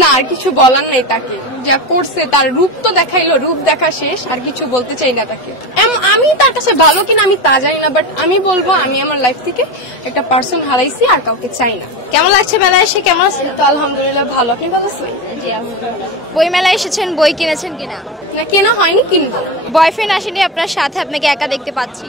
না, আর কিছু বলার নেই তাকে, যা করছে তার রূপ তো দেখাইলো, রূপ দেখা শেষ, আর কিছু বলতে চাই না তাকে। আমি তার কাছে ভালো কিনা আমি তা জানি না, বাট আমি বলবো আমি আমার লাইফ থেকে একটা পার্সন হারাইছি, আর কাউকে চাই না। কেমন লাগছে মেলায় এসে? কেমন আছেন? তো আলহামদুলিল্লাহ ভালো। আপনি ভালো আছেন? জি আলহামদুলিল্লাহ। বই মেলায় এসেছেন, বই কিনেছেন কিনা? না, কেনা হয়নি, কিনবো। বয়ফ্রেন্ড আসেনি আপনার সাথে, আপনাকে একা দেখতে পাচ্ছি।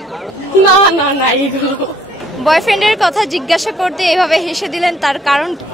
না না না, এগুলো বয়ফ্রেন্ডের কথা জিজ্ঞাসা করতে এভাবে হেসে দিলেন, তার কারণ কি?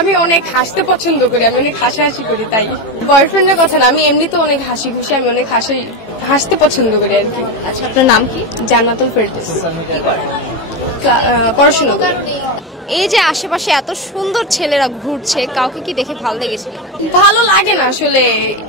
আমি অনেক হাসতে পছন্দ করি, আমি অনেক হাসাহাসি করি, তাই। বয়ফ্রেন্ডের কথা না, আমি এমনিতে অনেক হাসি খুশি, আমি অনেক হাসতে পছন্দ করি আর কি। আচ্ছা, আপনার নাম কি? জান্নাতুল ফেরদৌস। পড়াশোনা করি। এই যে আশেপাশে এত সুন্দর ছেলেরা ঘুরছে, কাউকে কি দেখে ভালো লেগেছে? ভালো লাগে না আসলে,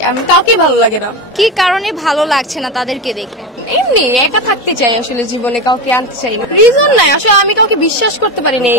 আমি কাউকে ভালো লাগে না। কি কারণে ভালো লাগছে না তাদেরকে দেখে? এমনি একা থাকতে চাই আসলে, জীবনে কাউকে আনতে চাই না, রিজন নাই আসলে। আমি কাউকে বিশ্বাস করতে পারি না,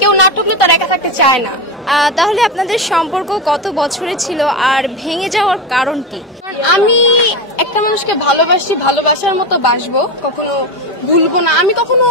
কেউ না ঠকলে তার একা থাকতে চায় না। তাহলে আপনাদের সম্পর্ক কত বছরে ছিল, আর ভেঙে যাওয়ার কারণ কি? আমি একটা মানুষকে ভালোবাসি, ভালোবাসার মতো বাসবো, কখনো ভুলবো না। আমি কখনো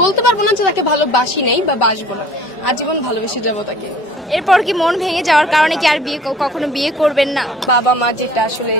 বলতে পারবো না যে তাকে ভালোবাসি নাই বা বাসবো না, আজীবন ভালোবেসে যাবো তাকে। এরপর কি মন ভেঙে যাওয়ার কারণে কি আর কখনো বিয়ে করবেন না? বাবা মা যেটা আসলে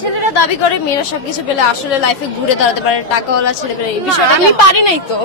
ছেলেরা দাবি করে মেয়েরা সবকিছু পেলে আসলে লাইফে ঘুরে দাঁড়াতে পারে, টাকাওয়ালা ছেলে পেলে। আমি পারি নাই তো।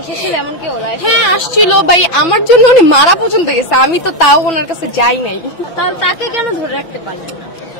এসেছিল এমন কেউ? হ্যাঁ আসছিল ভাই, আমার জন্য উনি মারা পর্যন্ত গেছে, আমি তো তাও ওনার কাছে যাই নাই। তাহলে তাকে কেন ধরে রাখতে পারি?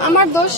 আমার দোষ।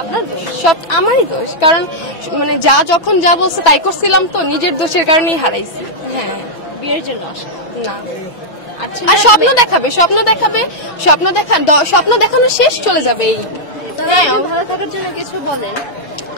আপনার দোষ? সব আমারই দোষ, কারণ মানে যখন যা বলছে তাই করছিলাম, তো নিজের দোষের কারণেই হারাইছি। হ্যাঁ, বিয়ের জন্য না। আর স্বপ্ন দেখাবে, স্বপ্ন দেখানো শেষ, চলে যাবে। ভালো থাকার জন্য কিছু বলেন।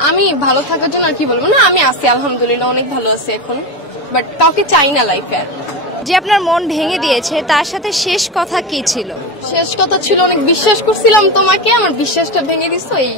আমি ভালো থাকার জন্য আর কি বলবো, না আমি আছি আলহামদুলিল্লাহ, অনেক ভালো আছি এখন, বাট কাউকে চাই না লাইফে। যে আপনার মন ভেঙে দিয়েছে, তার সাথে শেষ কথা কি ছিল? শেষ কথা ছিল অনেক বিশ্বাস করছিলাম তোমাকে, আমার বিশ্বাসটা ভেঙে দিছো। এই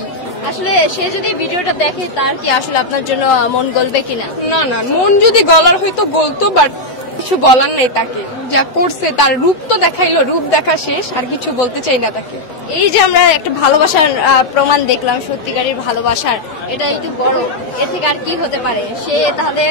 আসলে সে যদি ভিডিওটা দেখে, তার কি আসলে আপনার জন্য মন গলবে কিনা? না না, মন যদি গলার হয়তো গলতো, বাট কিছু বলার নেই তাকে, যা করছে তার রূপ তো দেখাইলো, রূপ দেখা শেষ, আর কিছু বলতে চাই না তাকে। এই যে আমরা একটা ভালোবাসার প্রমাণ দেখলাম, সত্যিকারের ভালোবাসার, এটা একটু বড়, এর থেকে আর কি হতে পারে? সে তাহলে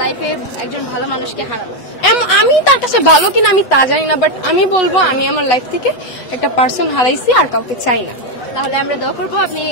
লাইফে একজন ভালো মানুষকে হারালো। আমি তার কাছে ভালো কিনা আমি তা জানি না, বাট আমি বলবো আমি আমার লাইফ থেকে একটা পার্সন হারাইছি, আর কাউকে চাই না। তাহলে আমরা দোয়া করবো আপনি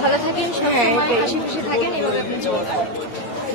ভালো থাকেন, হাসি খুশি থাকেন, এভাবে আপনি জীবন কাটান।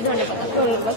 ধন্যবাদ।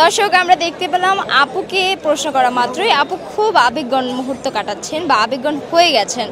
দর্শক, আমরা দেখতে পেলাম আপুকে প্রশ্ন করা মাত্রই আপু খুব আবেগঘন মুহূর্ত কাটাচ্ছেন বা আবেগঘন হয়ে গেছেন।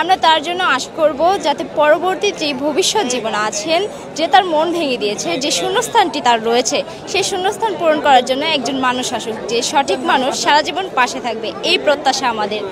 আমরা তার জন্য আশা করব যাতে পরবর্তী যে ভবিষ্যৎ জীবন আছেন, যে তার মন ভেঙে দিয়েছে, যে শূন্যস্থানটি তার রয়েছে, সেই শূন্যস্থান পূরণ করার জন্য একজন মানুষ আসুক, যে সঠিক মানুষ সারা জীবন পাশে থাকবে, এই প্রত্যাশা আমাদের।